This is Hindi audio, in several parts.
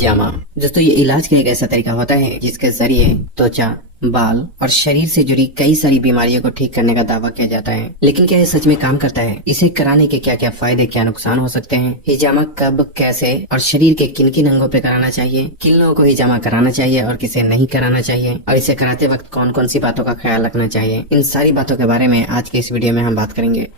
हिजामा। दोस्तों ये इलाज का एक ऐसा तरीका होता है जिसके जरिए त्वचा, बाल और शरीर से जुड़ी कई सारी बीमारियों को ठीक करने का दावा किया जाता है। लेकिन क्या ये सच में काम करता है? इसे कराने के क्या क्या फायदे, क्या नुकसान हो सकते हैं? हिजामा कब, कैसे और शरीर के किन किन अंगों पे कराना चाहिए? किन लोगों को हिजामा कराना चाहिए और किसे नहीं कराना चाहिए? और इसे कराते वक्त कौन कौन सी बातों का ख्याल रखना चाहिए? इन सारी बातों के बारे में आज के इस वीडियो में हम बात करेंगे।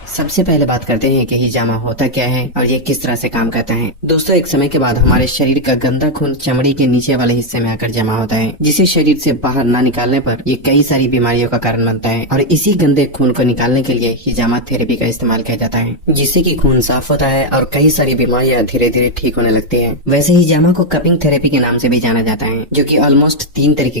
सबसे पहले बात करते हैं कि हिजामा होता क्या है और ये किस तरह से काम करता है। दोस्तों एक समय के बाद हमारे शरीर का गंदा खून चमड़ी के नीचे वाले हिस्से में आकर जमा होता है, जिसे शरीर से बाहर ना निकालने पर ये कई सारी बीमारियों का कारण बनता है। और इसी गंदे खून को निकालने के लिए हिजामा थेरेपी का इस्तेमाल किया जाता है, जिससे कि खून साफ होता है और कई सारी बीमारियां धीरे धीरे ठीक होने लगती है। वैसे हिजामा को कपिंग थेरेपी के नाम से भी जाना जाता है, जो कि ऑलमोस्ट 3 तरीके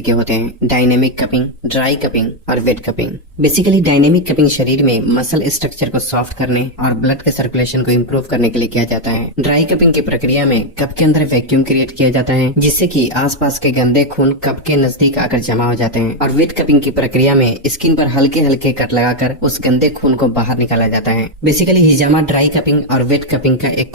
के होते हैं: डायनेमिक कपिंग, ड्राई कपिंग और wet cupping. Basically dynamic cupping शरीर में मसल स्ट्रक्चर को सॉफ्ट करने और ब्लड के सर्कुलेशन को इम्प्रूव करने के लिए किया जाता है। ड्राई कपिंग की प्रक्रिया में कप के अंदर वैक्यूम क्रिएट किया जाता है, जिससे कि आसपास के गंदे खून कप के नजदीक आकर जमा हो जाते हैं। और वेट कपिंग की प्रक्रिया में स्किन पर हल्के हल्के कट लगाकर उस गंदे खून को बाहर निकाला जाता है। बेसिकली हिजामा ड्राई कपिंग और वेट कपिंग का एक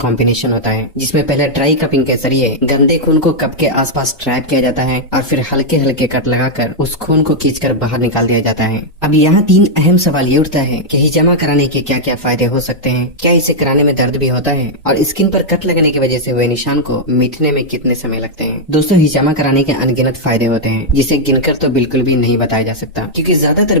कॉम्बिनेशन होता है, जिसमें पहले ड्राई कपिंग के जरिए गंदे खून को कप के आसपास ट्रैप किया जाता है और फिर हल्के हल्के कट लगाकर उस खून को खींचकर बाहर निकाल दिया जाता है। अब यहाँ 3 अहम सवाल ये उठता है कि हिजामा कराने के क्या क्या फायदे हो सकते हैं, क्या इसे कराने में दर्द भी होता है और स्किन पर कट लगने की वजह से हुए निशान को मिटने में कितने समय लगते हैं। दोस्तों हिजामा कराने के अनगिनत फायदे होते हैं, जिसे गिनकर तो बिल्कुल भी नहीं बताया जा सकता, क्योंकि ज्यादातर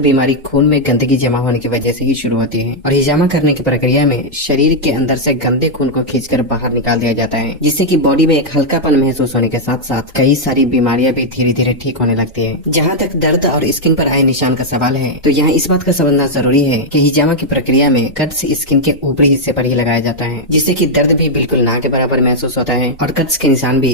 बीमारी खून में गंदगी जमा होने की वजह से ही शुरू होती है। और हिजामा करने की प्रक्रिया में शरीर के अंदर से गंदे खून को खींचकर बाहर निकाल दिया जाता है, जिससे कि बॉडी में एक हल्कापन महसूस होने के साथ साथ कई सारी बीमारियां भी धीरे धीरे ठीक होने लगती है। जहाँ तक दर्द और स्किन पर आए निशान का सवाल है, तो यहाँ इस बात का समझना जरूरी है कि हिजामा की प्रक्रिया में कट्स स्किन के ऊपरी हिस्से पर ही लगाया जाता है, जिससे कि दर्द भी बिल्कुल ना के बराबर महसूस होता है और कट्स के निशान भी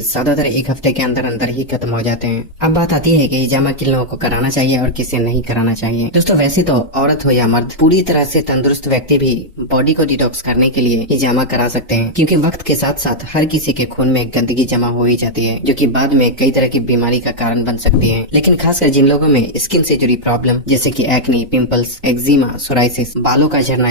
ज्यादातर 1 हफ्ते के अंदर अंदर ही खत्म हो जाते हैं। अब बात आती है कि हिजामा किन लोगों को कराना चाहिए और किसे नहीं कराना चाहिए। दोस्तों वैसे तो औरत हो या मर्द, पूरी तरह से तंदुरुस्त व्यक्ति भी बॉडी को डिटॉक्स करने के लिए हिजामा करा सकते हैं, क्योंकि वक्त के साथ साथ हर किसी के खून में गंदगी जमा हो ही जाती है, जो कि बाद में कई तरह की बीमारी का कारण बन सकती है। लेकिन खासकर जिन लोगों में स्किन से जुड़ी प्रॉब्लम जैसे कि एक्ने, पिंपल्स, एक्जिमा, सोराइसिस, बालों का झड़ना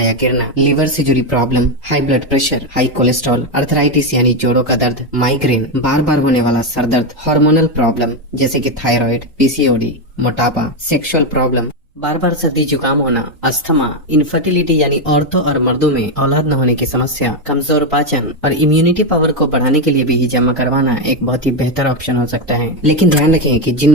या गिरना, लीवर से जुड़ी problem, high blood pressure, high cholesterol, arthritis यानी जोड़ों का दर्द, माइग्रेन, बार बार होने वाला सर दर्द, हार्मोनल प्रॉब्लम जैसे कि थायराइड, पीसीओडी, मोटापा, सेक्सुअल प्रॉब्लम, बार बार सर्दी जुकाम होना, अस्थमा, इनफर्टिलिटी यानी औरतों और मर्दों में औलाद न होने की समस्या, कमजोर पाचन और इम्यूनिटी पावर को बढ़ाने के लिए भी हिजामा करवाना एक बहुत ही बेहतर ऑप्शन हो सकता है। लेकिन ध्यान रखें कि जिन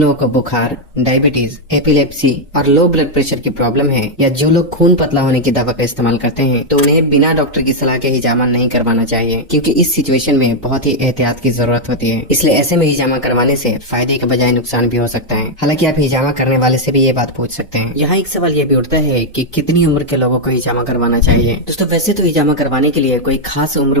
लोगों को बुखार, डायबिटीज, एपिलेप्सी और लो ब्लड प्रेशर की प्रॉब्लम है, या जो लोग खून पतला होने की दवा का इस्तेमाल करते हैं, तो उन्हें बिना डॉक्टर की सलाह के हिजामा नहीं करवाना चाहिए, क्योंकि इस सिचुएशन में बहुत ही एहतियात की जरूरत होती है। इसलिए ऐसे में हिजामा करवाने से फायदे के बजाय नुकसान भी हो सकता है। हालांकि आप हिजामा करने वाले से भी ये बात पूछ सकते हैं। यहाँ एक सवाल यह भी उठता है कि कितनी उम्र के लोगों को हिजामा करवाना चाहिए। दोस्तों वैसे तो हिजामा करवाने के लिए कोई खास उम्र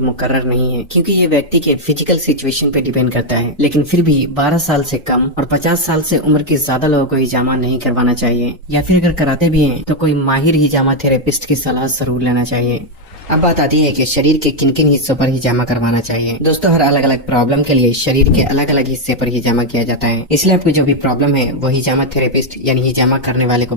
मुकर्रर नहीं है, क्योंकि ये व्यक्ति के फिजिकल सिचुएशन पे डिपेंड करता है। लेकिन फिर भी 12 साल से कम और 50 साल से उम्र के ज्यादा लोगों को हिजामा नहीं करवाना चाहिए, या फिर अगर कराते भी हैं तो कोई माहिर हिजामा थेरेपिस्ट की सलाह जरूर लेना चाहिए। अब बात आती है कि शरीर के किन किन हिस्सों पर हिजामा करवाना चाहिए। दोस्तों हर अलग अलग प्रॉब्लम के लिए शरीर के अलग अलग हिस्से पर हिजामा किया जाता है, इसलिए आपको जो भी प्रॉब्लम है वो हिजामा थेरेपिस्ट यानी हिजामा करने वाले को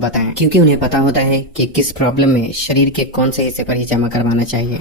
बताएं, क्योंकि उन्हें पता होता है कि किस प्रॉब्लम में शरीर के कौन से हिस्से पर हिजामा करवाना चाहिए।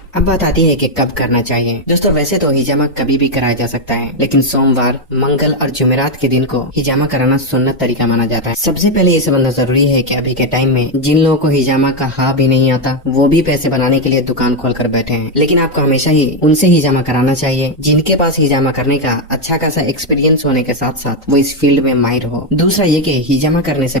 अब बात आती है कि कब करना चाहिए। दोस्तों वैसे तो हिजामा कभी भी कराया जा सकता है, लेकिन सोमवार, मंगल और जुमेरात के दिन को हिजामा कराना सुन्नत तरीका माना जाता है। सबसे पहले ये समझना जरूरी है कि अभी के टाइम में जिन लोगों को हिजामा का हा भी नहीं आता, वो भी पैसे बनाने के लिए दुकान खोलकर बैठे हैं। लेकिन आपको हमेशा ही उनसे हिजामा कराना चाहिए जिनके पास हिजामा करने का अच्छा खासा एक्सपीरियंस होने के साथ साथ वो इस फील्ड में माहिर हो। दूसरा ये कि हिजामा करने से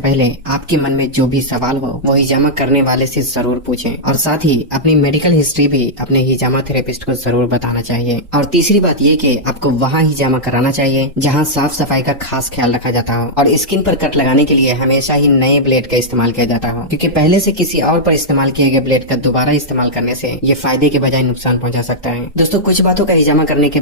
पहले आपके मन में जो भी सवाल हो वो हिजामा करने वाले से जरूर पूछें, और साथ ही अपनी मेडिकल हिस्ट्री भी अपने हिजामा थेरेपिस्ट को जरूर बताना चाहिए। और तीसरी बात ये कि आपको वहाँ हिजामा कराना चाहिए जहाँ साफ सफाई का खास ख्याल रखा जाता हो, और स्किन पर कट लगाने के लिए हमेशा ही नए ब्लेड का इस्तेमाल किया जाता हो, क्योंकि पहले से किसी और पर इस्तेमाल किए गए ब्लेड का दोबारा इस्तेमाल करने से ये फायदे के बजाय नुकसान पहुँचा सकता है। दोस्तों कुछ बातों का हिजामा करने के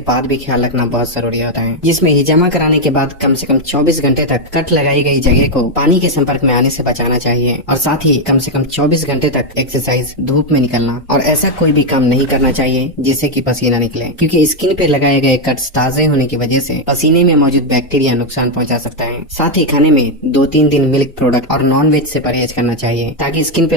बाद भी ख्याल रखना बहुत जरूरी होता है, जिसमें हिजामा कराने के बाद कम से कम 24 घंटे तक कट लगाई गई जगह को पानी के संपर्क में आने से बचाना चाहिए, और साथ ही कम से कम 24 घंटे तक एक्सरसाइज, धूप में निकलना और ऐसा कोई भी काम नहीं करना चाहिए जिससे कि पसीना निकले, क्योंकि स्किन पे लगाए गए कट्स ताजे होने की वजह से पसीने में मौजूद बैक्टीरिया नुकसान पहुंचा सकता है। साथ ही खाने में 2-3 दिन मिल्क प्रोडक्ट और नॉन वेज से परहेज करना चाहिए ताकि स्किन पे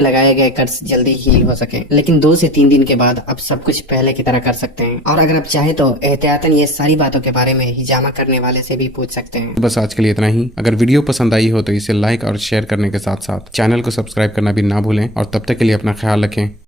लगाए गए कट्स जल्दी हील हो सके। लेकिन 2 से 3 दिन के बाद आप सब कुछ पहले की तरह कर सकते हैं। और अगर आप चाहे तो एहतियातन ये सारी बातों के बारे में हिजामा करने वाले से भी पूछ सकते हैं। बस आज के लिए इतना ही। अगर वीडियो पसंद आई हो तो इसे लाइक और शेयर करने के साथ साथ चैनल को सब्सक्राइब करना भी ना भूलें और तब तक के लिए अपना ख्याल रखें।